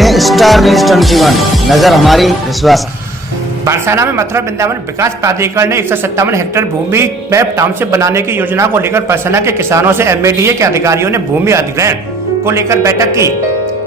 हैं star news 21, नजर हमारी विश्वास। बरसाना में मथुरा वृंदावन विकास प्राधिकरण ने 157 हेक्टेयर भूमि में टाउनशिप बनाने की योजना को लेकर बरसाना के किसानों से एमएडीए के अधिकारियों ने भूमि अधिग्रहण को लेकर बैठक की।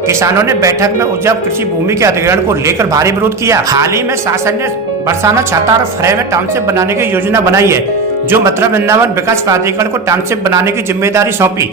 किसानों ने बैठक में उपजाऊ कृषि भूमि के अधिग्रहण को लेकर भारी विरोध किया। हाल ही में शासन ने बरसाना, छाता और फरेह में टाउनशिप बनाने की योजना बनाई है, जो मथुरा वृंदावन विकास प्राधिकरण को टाउनशिप बनाने की जिम्मेदारी सौंपी।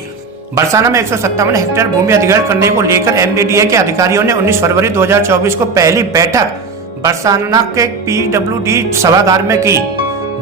बरसाना में 157 हेक्टेयर भूमि अधिग्रहण करने को लेकर एमडीडीए के अधिकारियों ने 19 फरवरी 2024 को पहली बैठक बरसाना के पीडब्ल्यूडी सभागार में की।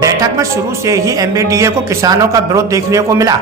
बैठक में शुरू से ही एमडीडीए को किसानों का विरोध देखने को मिला।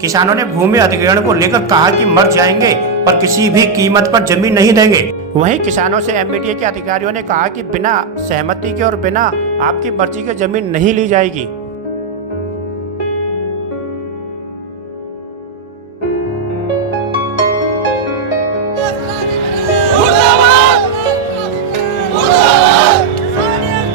किसानों ने भूमि अधिग्रहण को लेकर कहा कि मर जाएंगे पर किसी भी कीमत पर जमीन नहीं देंगे। वहीं किसानों से एमडीडीए के अधिकारियों ने कहा कि बिना सहमति के और बिना आपकी मर्जी के जमीन नहीं ली जाएगी।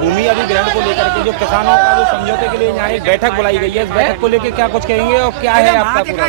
भूमि अधिग्रहण को लेकर के जो किसानों का जो समझौते के लिए यहाँ एक बैठक बुलाई गई है, इस बैठक को लेकर क्या कुछ कहेंगे और क्या है आपका पूरा?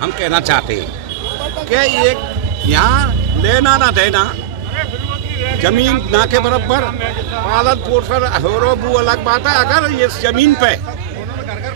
हम कहना चाहते हैं कि ये यहाँ लेना ना देना, जमीन ना के बराबर, पालन पोषण हो वो अलग बात है। अगर ये जमीन पे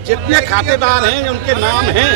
जितने खातेदार हैं उनके नाम हैं,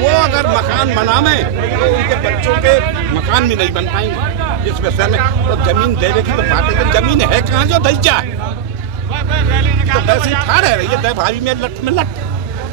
वो अगर मकान बनावे तो उनके बच्चों के मकान भी नहीं बन पाएंगे। इस विषय में तो जमीन देने की तो बात है, जमीन है कहाँ जो दई जाए, तो वैसे ही खा रहे ये भाभी में लट में लट।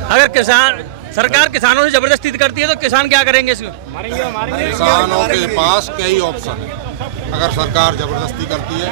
अगर किसान सरकार किसानों से जबरदस्ती करती है तो किसान क्या करेंगे इसमें? किसानों के पास कई ऑप्शन है। अगर सरकार जबरदस्ती करती है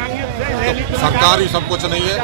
तो सरकार ही सब कुछ नहीं है,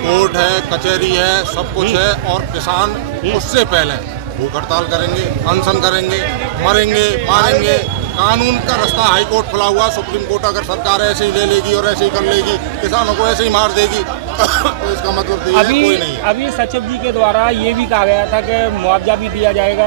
कोर्ट है, कचहरी है, सब कुछ है। और किसान उससे पहले भूख हड़ताल करेंगे, अनशन करेंगे, मरेंगे, मारेंगे। कानून का रास्ता हाई कोर्ट खुला हुआ, सुप्रीम कोर्ट अगर सरकार ऐसे ही ले लेगी और ऐसे ही कर लेगी, किसानों को ऐसे ही मार देगी तो इसका मतलब तो ये कोई नहीं है। अभी सचिव जी के द्वारा ये भी कहा गया था कि मुआवजा भी दिया जाएगा।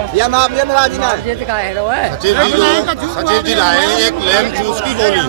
सचिव जी लाए एक लेम चूस की गोली,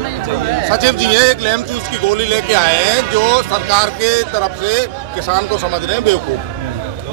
सचिव जी है एक लेम चूस की गोली लेके आए हैं, जो सरकार के तरफ से किसान को समझ रहे हैं बेवकूफ।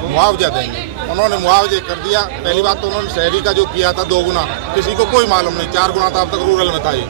मुआवजा देंगे, उन्होंने मुआवजे कर दिया। पहली बात तो उन्होंने शहरी का जो किया था 2 गुना, किसी को कोई मालूम नहीं, 4 गुना था अब तक रूरल में था, ये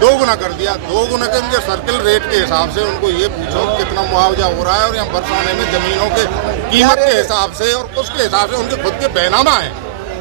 2 गुना कर दिया। 2 गुना के उनके सर्किल रेट के हिसाब से उनको ये पूछो कितना मुआवजा हो रहा है। और यहाँ बरसाने में जमीनों के कीमत के हिसाब से और उसके हिसाब से उनके खुद के बैनामा है।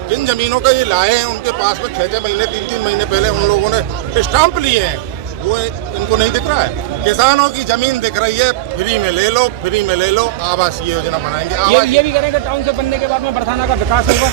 जिन जमीनों का ये लाए हैं उनके पास में 6-6 महीने 3-3 महीने पहले उन लोगों ने स्टाम्प लिए हैं, वो इनको नहीं दिख रहा है। किसानों की जमीन दिख रही है, फ्री में ले लो, फ्री में ले लो। आवास योजना बनाएंगे, ये भी करेंगे टाउन से बनने के बाद में बरसाना का विकास होगा।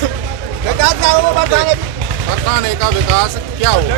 बरसाने का विकास क्या होगा?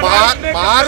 बाहर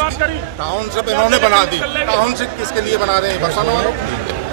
टाउनशिप इन्होंने बना दी। टाउनशिप किसके लिए बना रहे हैं? बरसाना वालों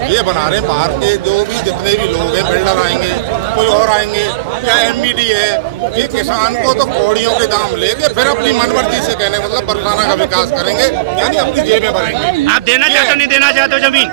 ये बना रहे हैं। बाहर के जो भी जितने भी लोग हैं, बिल्डर आएंगे, कोई और आएंगे, क्या एमडीडी है, ये किसान को तो कौड़ियों के दाम लेके फिर अपनी मनमर्जी से कहने मतलब बरसाना का विकास करेंगे, यानी अपनी जेबें भरेंगे। आप देना चाहते हो, नहीं देना चाहते हो जमीन?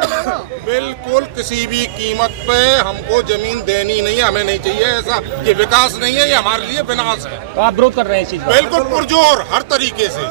बिल्कुल किसी भी कीमत पे हमको जमीन देनी नहीं है, हमें नहीं चाहिए। ऐसा ये विकास नहीं है, ये हमारे लिए विनाश है। तो आप विरोध कर रहे हैं इस चीज का? बिल्कुल पुरजोर, हर तरीके से,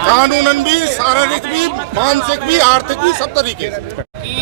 कानूनन भी, शारीरिक भी, मानसिक भी, आर्थिक भी, सब तरीके से। की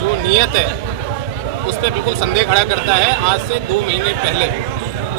जो नियत है उस पर बिल्कुल संदेह खड़ा करता है। आज से 2 महीने पहले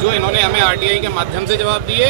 जो इन्होंने हमें आरटीआई के माध्यम से जवाब दिए,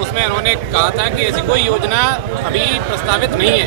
उसमें इन्होंने कहा था कि ऐसी कोई योजना अभी प्रस्तावित नहीं है,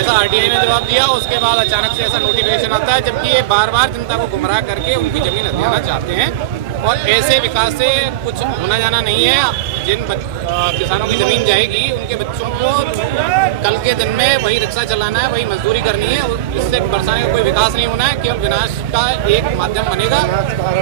ऐसा आरटीआई ने जवाब दिया। उसके बाद अचानक से ऐसा नोटिफिकेशन आता है, जबकि ये बार बार जनता को गुमराह करके उनकी ज़मीन हथियाना चाहते हैं। और ऐसे विकास से कुछ होना जाना नहीं है। जिन किसानों की ज़मीन जाएगी, उनके बच्चों को कल के दिन में वही रिक्शा चलाना है, वही मजदूरी करनी है। इससे बरसाने का कोई विकास नहीं होना है, केवल विनाश का एक माध्यम बनेगा।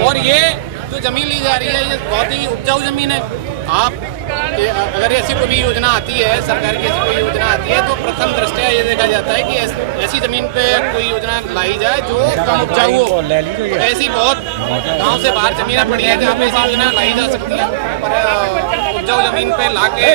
और ये जो ज़मीन ली जा रही है, ये बहुत ही उपजाऊ ज़मीन है। आप अगर ऐसी कोई भी योजना आती है, सरकार की ऐसी कोई योजना आती है, तो प्रथम दृष्टया ये देखा जाता है कि ऐसी जमीन पे कोई योजना लाई जाए जो कम उपजाऊ हो। तो ऐसी बहुत गांव से बाहर जमीनें पड़ी है जहाँ पे ऐसी योजना लाई जा सकती है, पर उपजाऊ जमीन पे लाके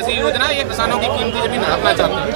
ऐसी योजना ये किसानों की कीमती जमीन हड़पना चाहते हैं।